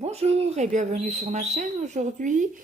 Bonjour et bienvenue sur ma chaîne. Aujourd'hui,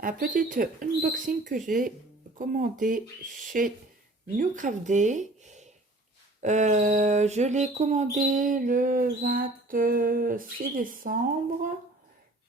un petit unboxing que j'ai commandé chez New Craft Day. Je l'ai commandé le 26 décembre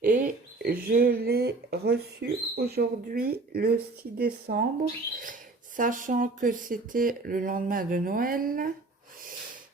et je l'ai reçu aujourd'hui le 6 décembre, sachant que c'était le lendemain de Noël.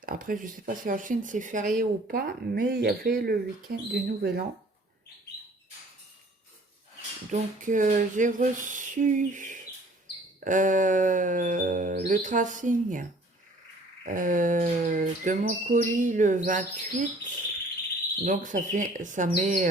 Après, je ne sais pas si en Chine c'est férié ou pas, mais il y avait le week-end du Nouvel An. Donc, j'ai reçu le tracing de mon colis le 28. Donc, ça met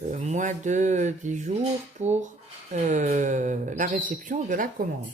moins de 10 jours pour la réception de la commande.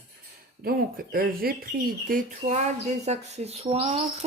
Donc, j'ai pris des toiles, des accessoires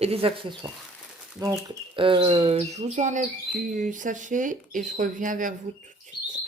et des accessoires. Donc, je vous enlève du sachet et je reviens vers vous tout de suite.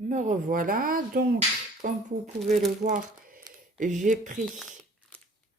Me revoilà. Donc, comme vous pouvez le voir, j'ai pris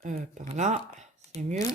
par là, c'est mieux,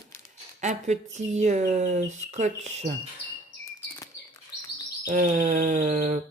un petit scotch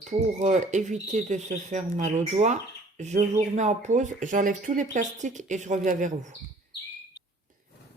pour éviter de se faire mal aux doigts. Je vous remets en pause, j'enlève tous les plastiques et je reviens vers vous.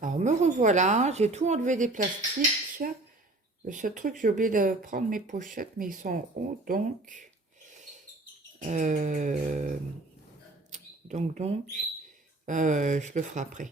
Alors, me revoilà, j'ai tout enlevé des plastiques. Le seul truc, j'ai oublié de prendre mes pochettes, mais ils sont en haut, donc, je le ferai après.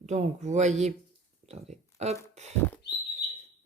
Donc, vous voyez, attendez, hop.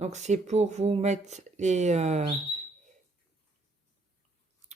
Donc, c'est pour vous mettre les,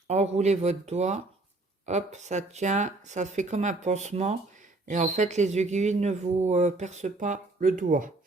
enrouler votre doigt. Hop, ça tient, ça fait comme un pansement. Et en fait, les aiguilles ne vous percent pas le doigt.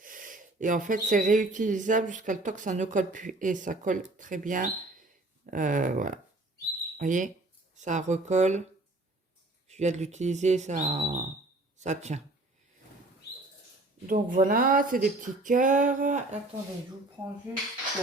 Et en fait, c'est réutilisable jusqu'à le temps que ça ne colle plus. Et ça colle très bien. Voilà. Voyez, ça recolle. Je viens de l'utiliser, ça tient. Donc voilà, c'est des petits cœurs. Attendez, je vous prends juste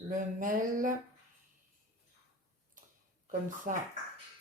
le mail. Comme ça,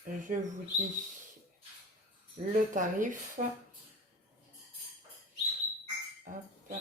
je vous dis le tarif. Hop.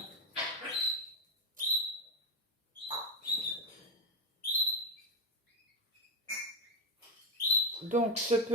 Donc, cette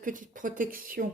petite protection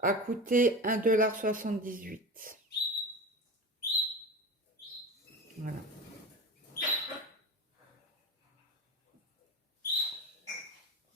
a coûté 1,78 $. Voilà.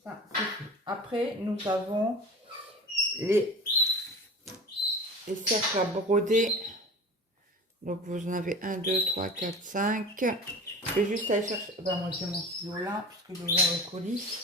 Ça, c'est tout. Après, nous avons les cercles à broder. Donc, vous en avez 1, 2, 3, 4, 5. Je vais juste aller chercher. Ben, moi, j'ai mon ciseau là, puisque j'ai ouvert le colis.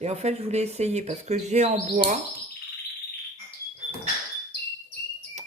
Et en fait, je voulais essayer parce que j'ai en bois.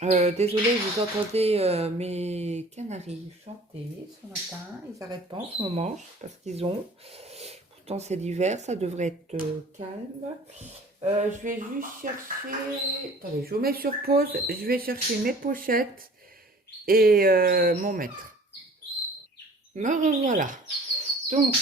Désolée, vous entendez mes canaris chanter ce matin. Ils n'arrêtent pas en ce moment, je sais pas ce qu'ils ont. Pourtant, c'est l'hiver, ça devrait être calme. Je vais juste chercher... Attendez, je vous mets sur pause. Je vais chercher mes pochettes et mon maître. Me revoilà. Donc,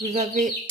vous avez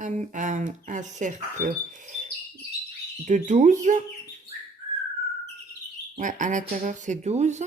un cercle de 12. Ouais, à l'intérieur, c'est 12.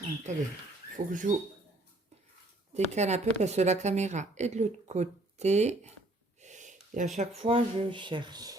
Attendez, il faut que je vous décale un peu parce que la caméra est de l'autre côté. Et à chaque fois, je cherche.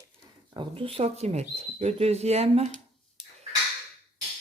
Alors, 12 cm. Le deuxième,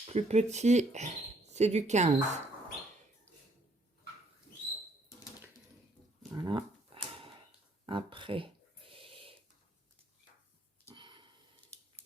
plus petit, c'est du 15. Voilà. Après,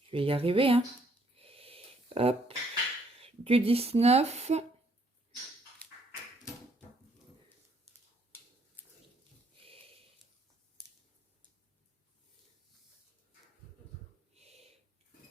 je vais y arriver, hein. Hop. Du 19.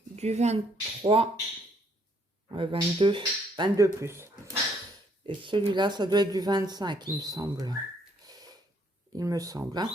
Du 23. Ouais, 22 plus. Et celui-là, ça doit être du 25, il me semble. Il me semble, hein.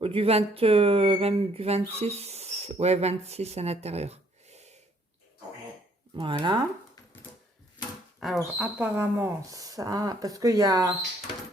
Ou du 20, même du 26. Ouais, 26 à l'intérieur. Voilà. Alors, apparemment, ça... Parce qu'il y a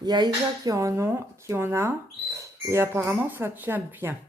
Isa qui en a. Et apparemment, ça tient bien.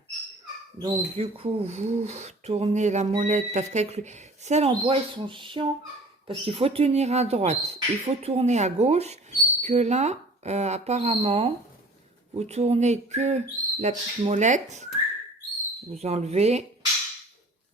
Donc, du coup, vous tournez la molette parce qu'avec celles en bois, ils sont chiants parce qu'il faut tenir à droite. Il faut tourner à gauche. Que là, apparemment, vous tournez que la petite molette. Vous enlevez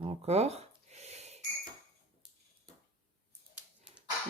encore.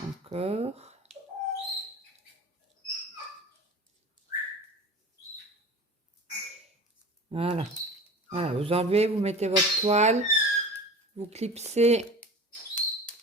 Encore. Voilà. Voilà, vous enlevez, vous mettez votre toile, vous clipsez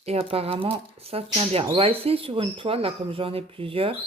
et apparemment ça tient bien. On va essayer sur une toile là comme j'en ai plusieurs.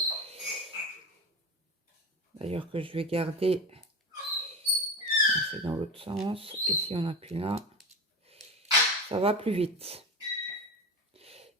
D'ailleurs que je vais garder, c'est dans l'autre sens. Et si on appuie là, ça va plus vite.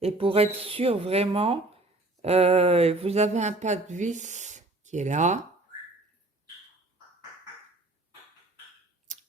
Et pour être sûr vraiment, vous avez un pas de vis qui est là.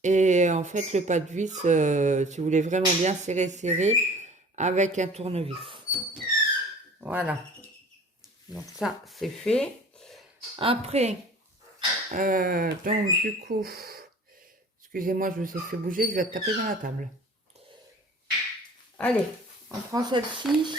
Et en fait le pas de vis, si vous voulez vraiment bien serrer avec un tournevis. Voilà. Donc ça c'est fait. Après, donc du coup, excusez-moi, je me suis fait bouger, je vais taper dans la table. Allez, on prend celle-ci,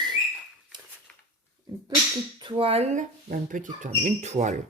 une petite toile, une toile.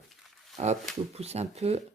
Hop, je vous pousse un peu.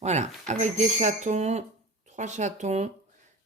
Voilà, avec des chatons, 3 chatons.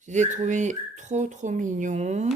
Je les ai trouvés trop mignons.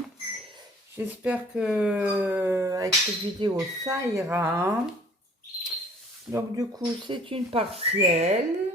J'espère que avec cette vidéo, ça ira. Donc du coup, c'est une partielle.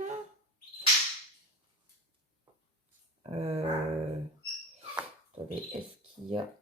Attendez, est-ce qu'il y a...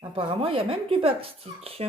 Apparemment, il y a même du backstitch.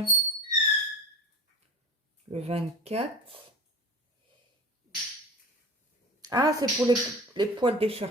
Le 24. Ah, c'est pour les poils des chats.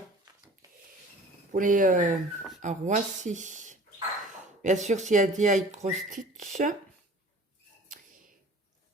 Pour les Roissy. Bien sûr, s'il y a DI cross stitch.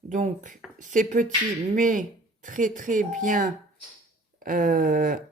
Donc, c'est petit, mais très bien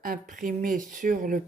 imprimé sur le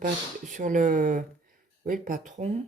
patron.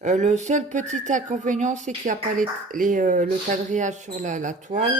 Le seul petit inconvénient, c'est qu'il n'y a pas le quadrillage sur la toile.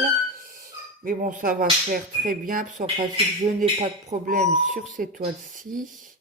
Mais bon, ça va se faire très bien. Parce qu'en principe, je n'ai pas de problème sur ces toiles-ci.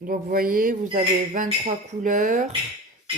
Donc, vous voyez, vous avez 23 couleurs.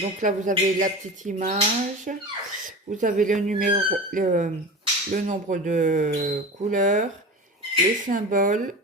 Donc là, vous avez la petite image. Vous avez le numéro, le nombre de couleurs, les symboles,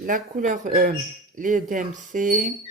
la couleur, les DMC,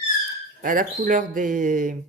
la couleur des...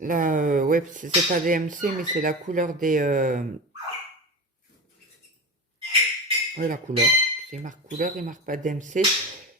ouais, c'est pas DMC, mais c'est la couleur des... ouais, la couleur. C'est marque couleur, il marque pas DMC.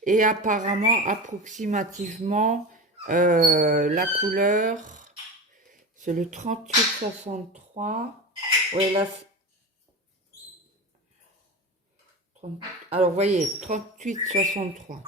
Et apparemment, approximativement, la couleur, c'est le 3863. Ouais, là... Alors, vous voyez, 3863.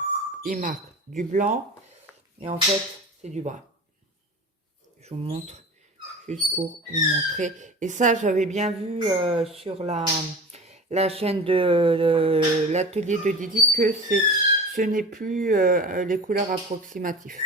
Il marque du blanc. Et en fait, c'est du bras. Je vous montre juste pour vous montrer. Et ça, j'avais bien vu sur la chaîne de l'atelier de Didit que ce n'est plus les couleurs approximatives.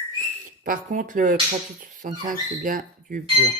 Par contre, le 3865, c'est bien du blanc.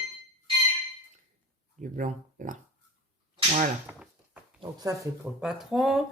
Du blanc, là. Voilà. Donc ça, c'est pour le patron.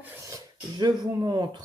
Je vous montre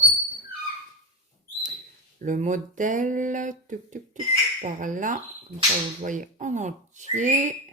le modèle. Par là. Comme ça, vous le voyez en entier.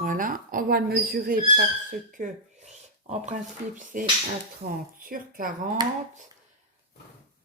Voilà, on va le mesurer parce que, en principe, c'est un 30 sur 40.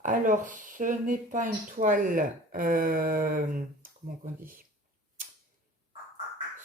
Alors, ce n'est pas une toile, comment on dit?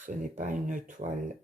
Ce n'est pas une toile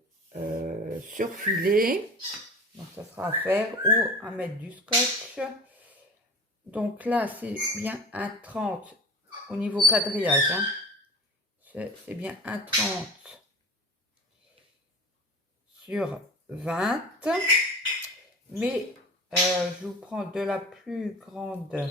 surfilée. Donc, ça sera à faire ou à mettre du scotch. Donc là, c'est bien un 30 au niveau quadrillage. Hein. C'est bien un 30 sur 20. Mais je vous prends de la plus grande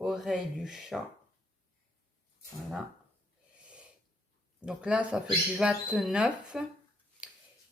oreille du chat. Voilà. Donc là, ça fait du 29.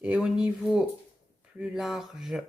Et au niveau plus large,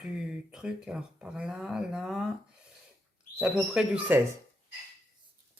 du truc, alors par là, là, c'est à peu près du 16.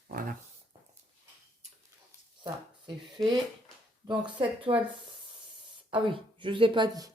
Voilà. Ça, c'est fait. Donc, cette toile... Ah oui, je ne vous ai pas dit.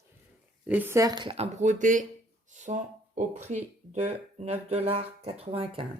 Les cercles à broder sont au prix de 9,95 $.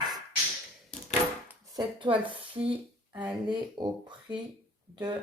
Cette toile-ci, elle est au prix de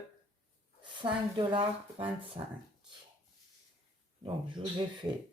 5,25 $. Donc, je vous ai fait,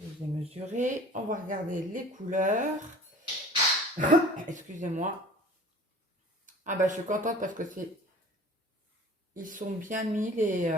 je vous ai mesuré. On va regarder les couleurs. Excusez-moi. Ah bah, je suis contente parce que c'est... Ils sont bien mis les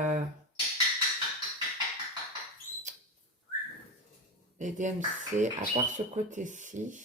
DMC, à part ce côté-ci.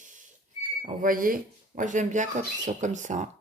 Vous voyez, moi j'aime bien quand ils sont comme ça.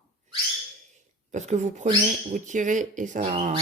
Parce que vous prenez, vous tirez et ça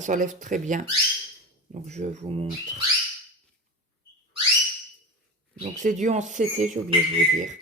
s'enlève très bien. Donc je vous montre. Donc c'est du 11 CT, j'ai oublié de vous dire.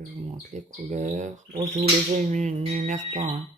Je vous montre les couleurs. Bon, je vous les énumère pas. Hein.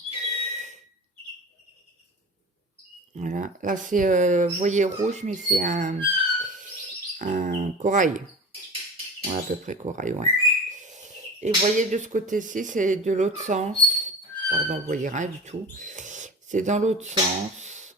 Voilà. Là c'est, vous voyez rouge, mais c'est un corail. Ouais, à peu près corail, ouais. Et vous voyez de ce côté-ci, c'est de l'autre sens. Pardon, vous voyez rien du tout. C'est dans l'autre sens.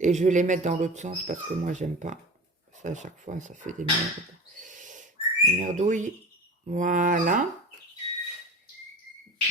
Et je vais les mettre dans l'autre sens parce que moi, j'aime pas. Ça, à chaque fois, ça fait des merdes. Des merdouilles. Voilà.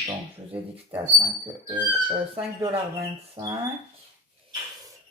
Donc, je vous ai dit que c'était à 5,25 $.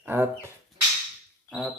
Hop. Hop.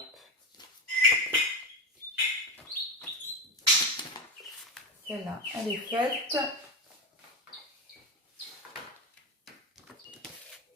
Celle-là, elle est faite.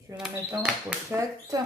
Je vais la mettre dans ma pochette.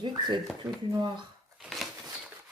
Zut, c'est tout du noir.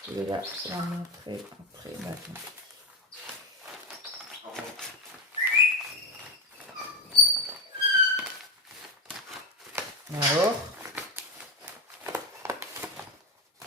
Je vais la montrer après. Maintenant. Alors.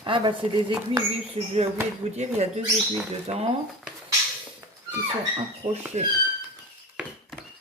Ah bah c'est des aiguilles, oui, j'ai oublié de vous dire, il y a 2 aiguilles dedans qui sont accrochées.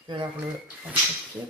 Je vais leur le accrocher.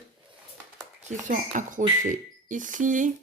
Qui sont accrochées ici.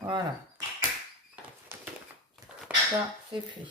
Voilà. Ça, c'est fait.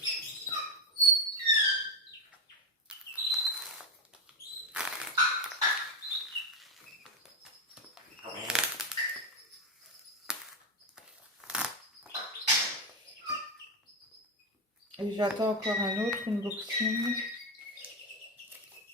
Et j'attends encore un autre unboxing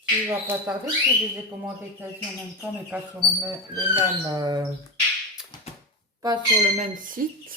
qui va pas tarder, parce que je les ai commandés quasi en même temps, mais pas sur pas sur le même site.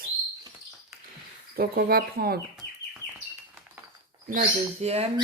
Donc on va prendre la deuxième.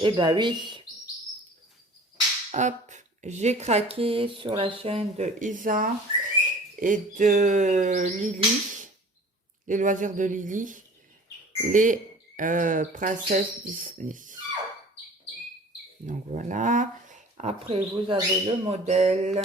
Et bah oui. Hop, j'ai craqué sur la chaîne de Isa et de Lily, les loisirs de Lily, les princesses Disney. Donc voilà. Après, vous avez le modèle.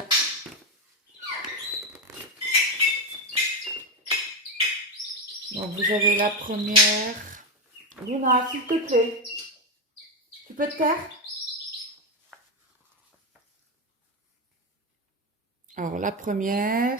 Donc vous avez la première. Luna, s'il te plaît, tu peux te taire? Alors la première,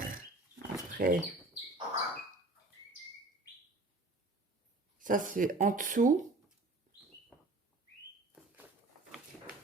après, ça c'est en dessous.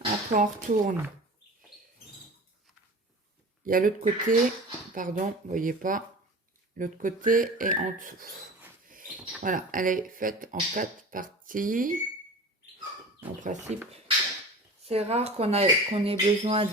Après on retourne. Il y a l'autre côté, pardon, vous voyez pas, l'autre côté est en dessous. Voilà, elle est faite en 4 parties. En principe, c'est rare qu'on ait besoin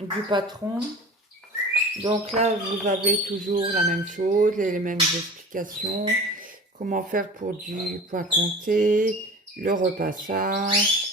du patron. Donc là, vous avez toujours la même chose, les mêmes explications. Comment faire pour du point compté, le repassage.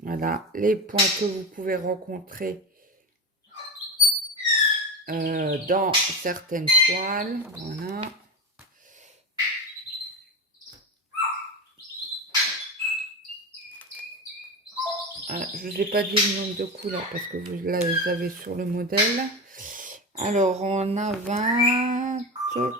Voilà, les points que vous pouvez rencontrer dans certaines toiles. Voilà. Je ne vous ai pas dit le nombre de couleurs parce que vous les avez sur le modèle. Alors, on a 20,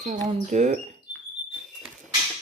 42.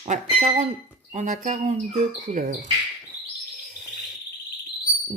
Ouais, 40, on a 42 couleurs.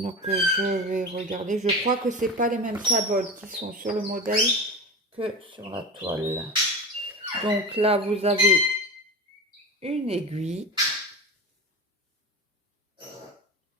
Donc, je vais regarder. Je crois que c'est pas les mêmes symboles qui sont sur le modèle que sur la toile. Donc là, vous avez une aiguille.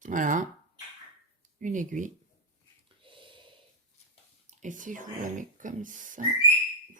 Voilà. Une aiguille. Et si je vous la mets comme ça,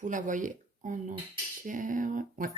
vous la voyez en entière. Ouais.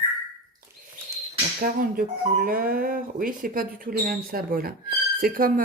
Donc 42 couleurs. Oui, c'est pas du tout les mêmes symboles. Hein. C'est comme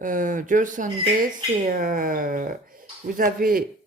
Joe Sunday. C'est vous avez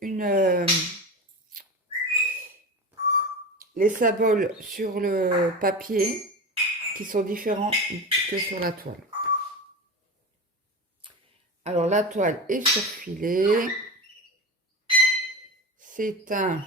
les symboles sur le papier qui sont différents que sur la toile. Alors la toile est surfilée. C'est un,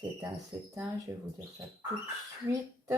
je vais vous dire ça tout de suite,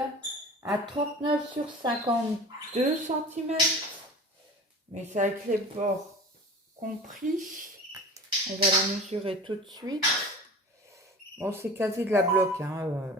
à 39 sur 52 cm. Mais c'est avec les bords compris. On va la mesurer tout de suite. Bon, c'est quasi de la bloc. Hein.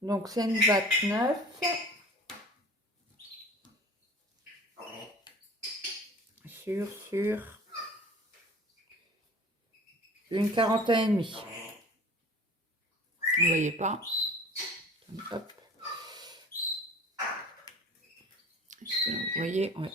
Donc c'est une 29. Sur une 41,5. Vous voyez pas? Hop. Est-ce que vous voyez? Ouais.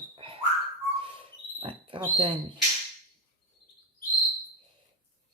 Ouais, 41,5.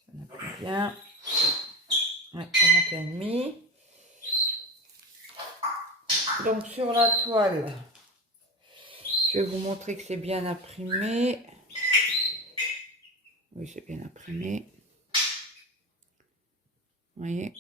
Ça n'a plus bien. Ouais, 41,5. Donc sur la toile, je vais vous montrer que c'est bien imprimé. Oui, c'est bien imprimé. Vous voyez?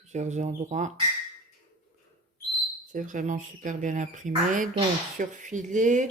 Plusieurs endroits. C'est vraiment super bien imprimé. Donc surfilé.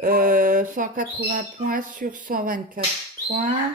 180 points sur 124 points.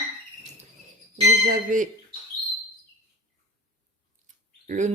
Vous avez le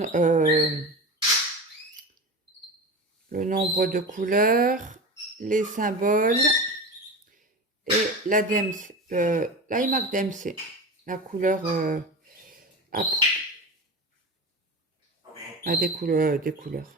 nombre de couleurs, les symboles et la DMC. Là, il marque DMC, la couleur des couleurs.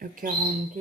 Le 42.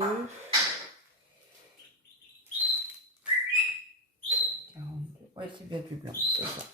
42. Ouais, c'est bien du blanc, c'est ça.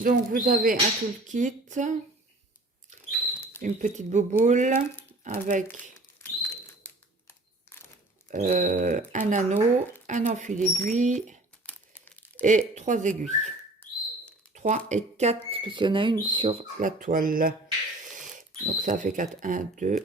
Donc, vous avez un toolkit, une petite bouboule avec un anneau, un enfil d'aiguille et 3 aiguilles. 3 et 4, parce qu'il y en a une sur la toile. Donc ça fait 4, 1, 2,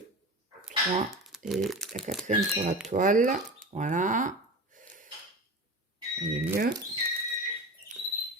3 et la quatrième sur la toile. Voilà. Il est mieux.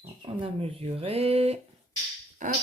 Donc, on a mesuré. Hop.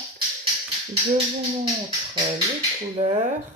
Je vous montre les couleurs.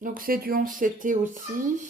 Donc c'est du 11 CT aussi.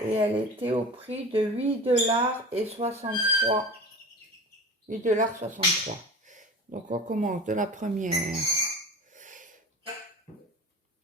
Et elle était au prix de 8,63 $. 8,63 $. Donc on commence de la première.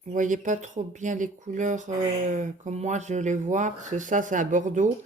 Vous voyez pas trop bien les couleurs comme moi je les vois. Parce que ça c'est un bordeaux.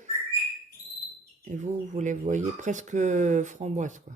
Et vous les voyez presque framboise quoi.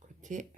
Côté.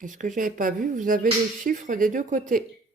Et ce que j'avais pas vu, vous avez les chiffres des deux côtés.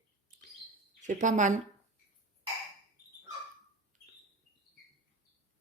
C'est pas mal.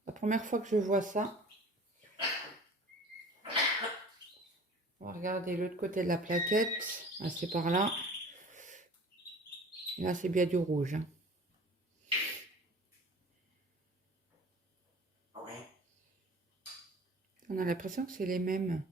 La première fois que je vois ça. On va regarder l'autre côté de la plaquette. Ah, c'est par là. Là, c'est bien du rouge. Hein. On a l'impression que c'est les mêmes.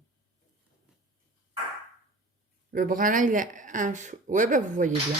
Le brun là, il est un... Ouais, bah vous voyez bien.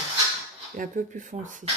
Il est un peu plus foncé.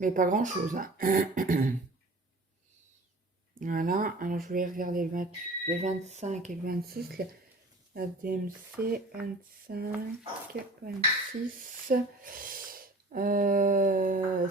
Mais pas grand chose. Hein. Voilà. Alors, je vais regarder le 25 et le 26. La DMC 25, 26.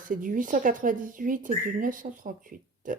C'est du 898 et du 938.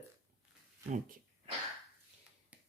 Ok.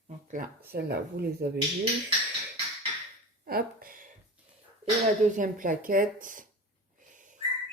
Donc là, celle-là, vous les avez vues. Hop. Et la deuxième plaquette,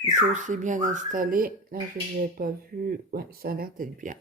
il s'est aussi bien installé. Là, je ne l'avais pas vu. Ouais, ça a l'air d'être bien.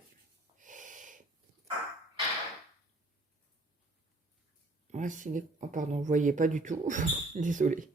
Voici les... Oh, pardon, vous voyez pas du tout. Désolée.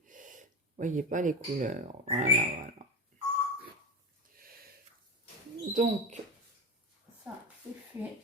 Vous voyez pas les couleurs. Voilà. Donc, ça, c'est fait.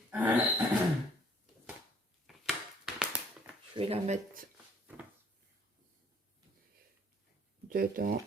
Je vais la mettre dedans.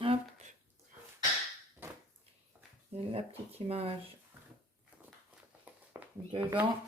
Hop. Et la petite image dedans.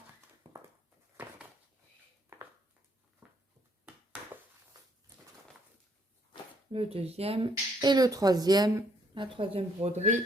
Le deuxième et le troisième. La troisième broderie.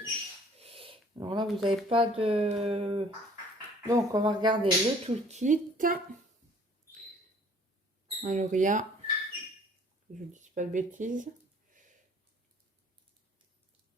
Alors là, vous n'avez pas de... Donc, on va regarder le toolkit. Alors, il y a... Je ne dis pas de bêtises.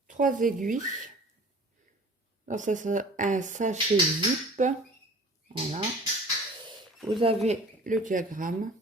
3 aiguilles. Là, ça c'est un sachet zip. Voilà. Vous avez le diagramme.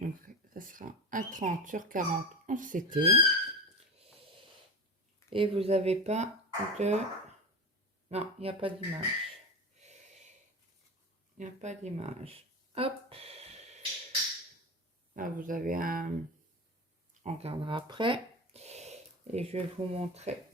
Donc, ça sera un 30 sur 40 en CT. Et vous n'avez pas de... Non, il n'y a pas d'image. Il n'y a pas d'image. Hop. Là, vous avez un... On regardera après. Et je vais vous montrer.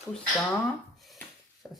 Tout ça.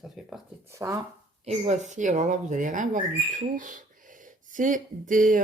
Ça fait partie de ça. Et voici. Alors là, vous n'allez rien voir du tout. C'est des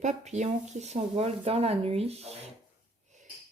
papillons qui s'envolent dans la nuit.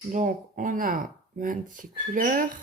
Donc, on a 26 couleurs.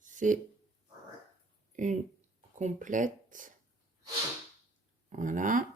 C'est une complète. Voilà.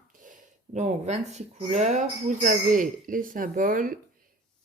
Donc, 26 couleurs. Vous avez les symboles,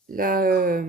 la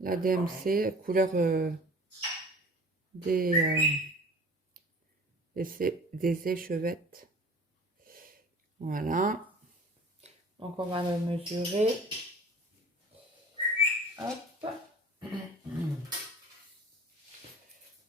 DMC, la couleur des échevettes. Voilà. Donc, on va le mesurer. Hop.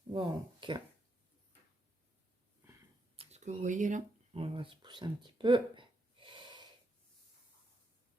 Donc, est-ce que vous voyez là? On va se pousser un petit peu.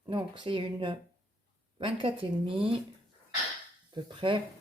Donc, c'est une 24,5 à peu près.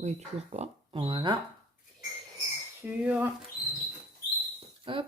Oui, toujours pas. Voilà. Sur... Hop.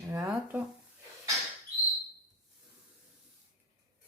Là, attends.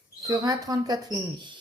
Sur un 34,5.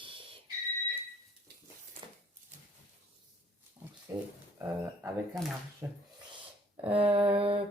Donc, c'est avec la marge.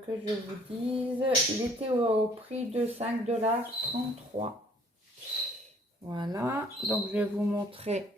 Que je vous dise, il était au prix de 5,33 $. Voilà, donc je vais vous montrer.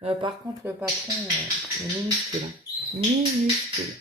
Par contre, le patron est minuscule. Minuscule.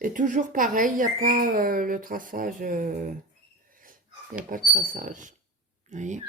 Et toujours pareil, il n'y a pas le traçage. Il n'y a pas de traçage. Vous voyez?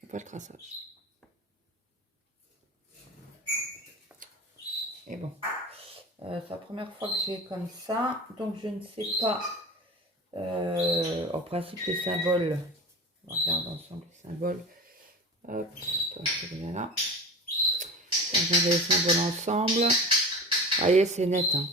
Il n'y a pas de traçage. Et bon. C'est la première fois que j'ai comme ça. Donc, je ne sais pas. En principe, les symboles. On regarde ensemble les symboles. Hop, toi, c'est bien là. On regarde les symboles ensemble. Vous voyez, c'est net. Hein.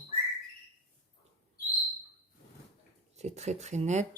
C'est très très net.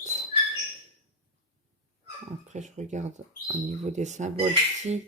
Après, je regarde au niveau des symboles si.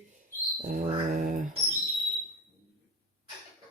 Ouais,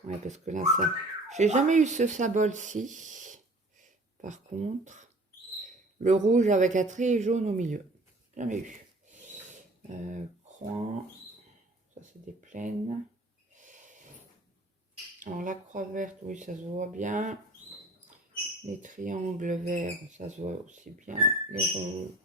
parce que là, ça. J'ai jamais eu ce symbole-ci. Par contre, le rouge avec un trait jaune au milieu. Jamais eu. Croix. Ça, c'est des plaines. Alors, la croix verte, oui, ça se voit bien. Les triangles verts, ça se voit aussi bien. Les ronds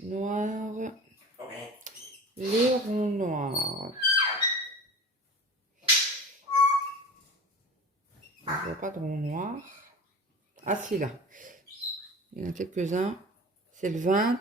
noirs. Les ronds noirs. Je ne vois pas de ronds noirs. Ah, si, là. Il y en a quelques-uns. C'est le 20.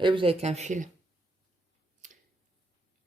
Et vous avez qu'un fil.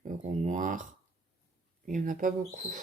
Le rond noir, il n'y en a pas beaucoup.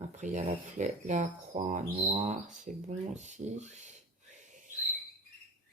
Après, il y a la croix noire, c'est bon aussi.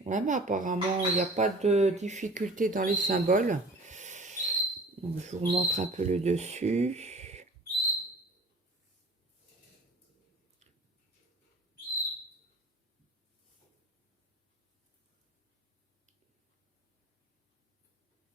Ouais, mais apparemment, il n'y a pas de difficulté dans les symboles. Donc, je vous remontre un peu le dessus.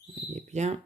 Vous voyez bien.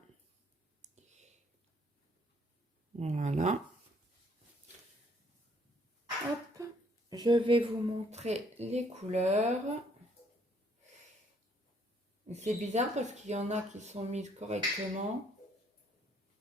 Voilà. Hop. Je vais vous montrer les couleurs. C'est bizarre parce qu'il y en a qui sont mises correctement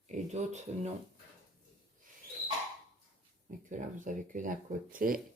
et d'autres non. Et que là, vous avez que d'un côté.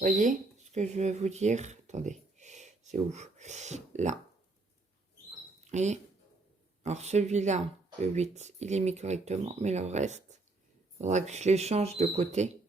Voyez ce que je veux vous dire? Attendez, c'est où? Là. Et alors celui-là, le 8, il est mis correctement, mais le reste, il faudra que je les change de côté.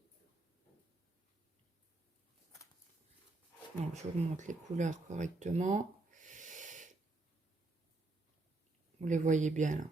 Alors, je vous montre les couleurs correctement. Vous les voyez bien là.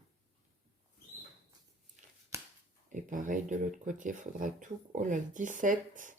Et pareil, de l'autre côté, il faudra tout. Oh là, 17.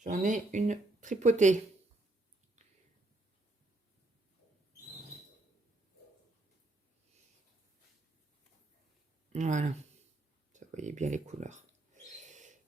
J'en ai une tripotée. Voilà. Vous voyez bien les couleurs.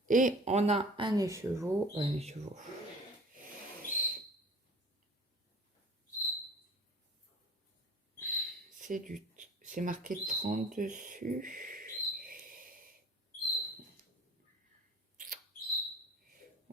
Et on a un écheveau. C'est marqué 30 dessus.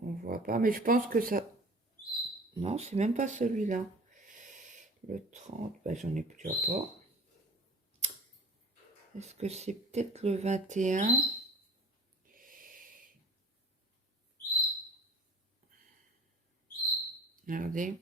On voit pas, mais je pense que ça... Non, c'est même pas celui-là. Le 30, ben j'en ai déjà pas. Est-ce que c'est peut-être le 21? Regardez.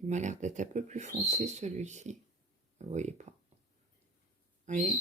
Il m'a l'air d'être un peu plus foncé celui-ci. Vous voyez pas. Vous voyez?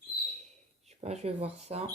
Je sais pas, je vais voir ça.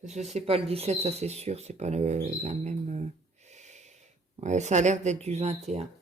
Parce que c'est pas le 17, ça c'est sûr, c'est pas la même... Ouais, ça a l'air d'être du 21.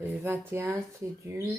Et le 21, c'est du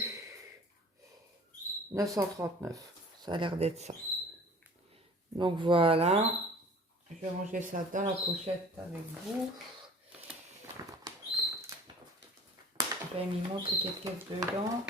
939. Ça a l'air d'être ça. Donc voilà. Je vais ranger ça dans la pochette avec vous. J'avais mis mon ticket de caisse dedans.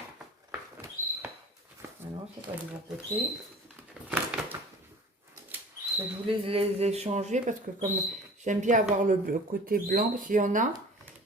Ah non, c'est pas du bon côté. Je voulais les échanger parce que comme j'aime bien avoir le côté blanc, parce qu'il y en a,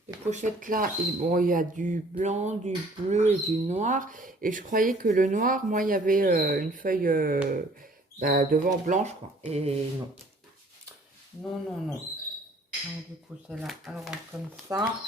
les pochettes là, bon, il y a du blanc, du bleu et du noir. Et je croyais que le noir, moi, il y avait une feuille devant blanche, quoi. Et non. Non, non, non. Donc, du coup, celle-là, elle rentre comme ça.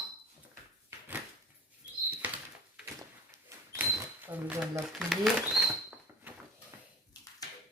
Pas besoin de l'appuyer.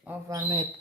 On va mettre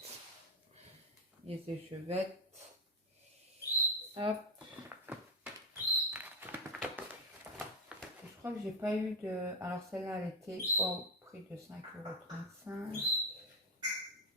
les échevettes. Hop. Je crois que j'ai pas eu de... Alors celle-là, elle était au prix de 5,35 €.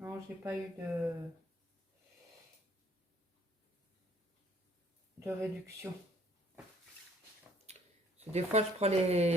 Non, j'ai pas eu de réduction. Parce que des fois, je prends les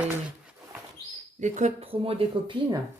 codes promo des copines.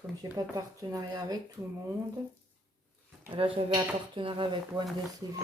Comme j'ai pas de partenariat avec tout le monde. Là, j'avais un partenariat avec One Day Saving.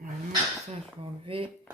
Voilà, ça, je vais enlever.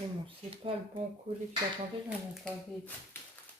Mais bon, c'est pas le bon colis que j'attendais,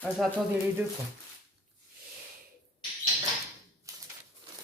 j'attendais les deux, quoi.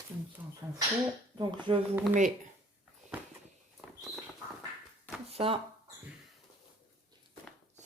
Comme ça, on s'en fout. Donc, je vous remets ça.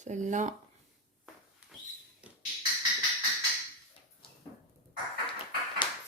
Celle-là.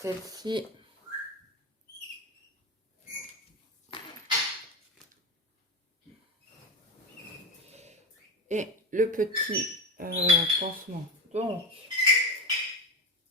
Celle-ci. Et le petit pansement. Donc,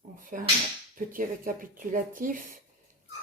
on fait un petit récapitulatif.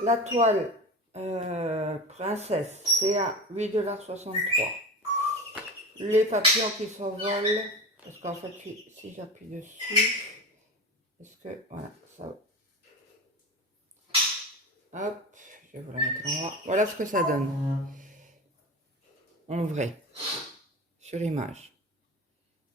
La toile Princesse, c'est à 8,63 $. Les papillons qui s'envolent, parce qu'en fait, si j'appuie dessus, est-ce que, voilà, ça, hop, je vais vous la mettre en bas. Voilà ce que ça donne, en vrai, sur image.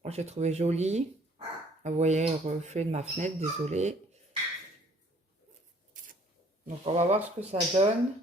Moi, j'ai trouvé joli. Vous voyez le reflet de ma fenêtre, désolé. Donc, on va voir ce que ça donne.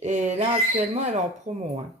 Et là, actuellement, elle est en promo, hein,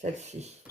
celle-ci.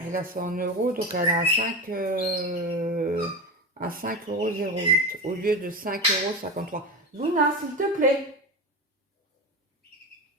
Et là, c'est en euros, donc elle est à 5,08 € au lieu de 5,53 €. Luna, s'il te plaît.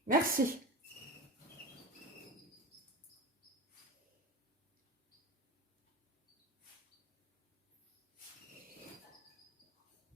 Merci.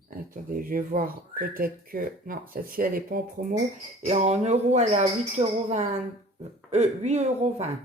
Attendez, je vais voir. Peut-être que... Non, celle-ci, elle n'est pas en promo. Et en euros, elle est à 8,20 €. 8,20 €.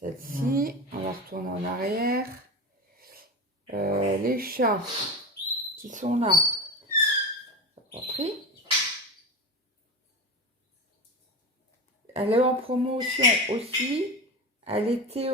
Celle-ci, on va retourner en arrière. Les chats qui sont là, ça n'a pas pris. Elle est en promotion aussi. Elle était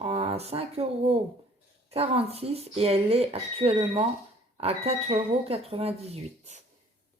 à 5,46 € et elle est actuellement à 4,98 €.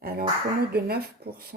Elle est en promo de 9%.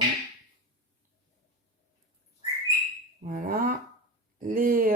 Voilà. Les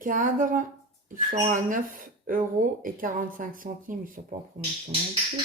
cadres, ils sont à 9,45 €. Ils ne sont pas en promotion non plus.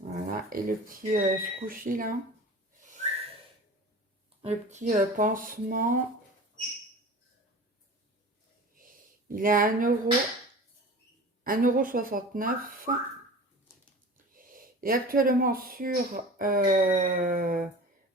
Voilà. Et le petit squishy là. Le petit pansement. Il est à 1,69 €. Et actuellement sur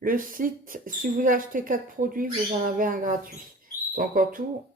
le site, si vous achetez 4 produits, vous en avez un gratuit. Donc en tout,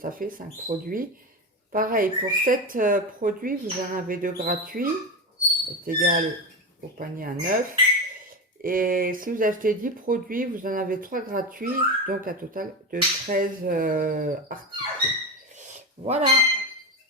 ça fait 5 produits. Pareil, pour 7 produits, vous en avez 2 gratuits. C'est égal au panier à 9. Et si vous achetez 10 produits, vous en avez 3 gratuits. Donc un total de 13 articles. Voilà.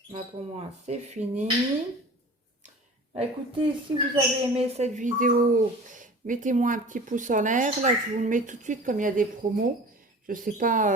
Là, pour moi, c'est fini. Écoutez, si vous avez aimé cette vidéo, mettez-moi un petit pouce en l'air. Là, je vous le mets tout de suite comme il y a des promos. Je ne sais pas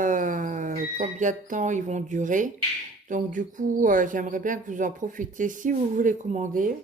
combien de temps ils vont durer. Donc, du coup, j'aimerais bien que vous en profitiez si vous voulez commander.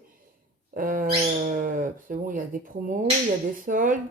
C'est bon, il y a des promos, il y a des soldes.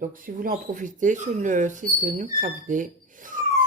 Donc, si vous voulez en profiter sur le site New Craft Day,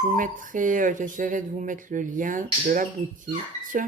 je vous mettrai, j'essaierai de vous mettre le lien de la boutique.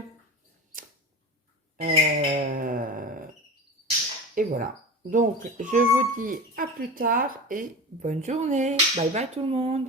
Et voilà. Donc, je vous dis à plus tard et bonne journée. Bye bye tout le monde.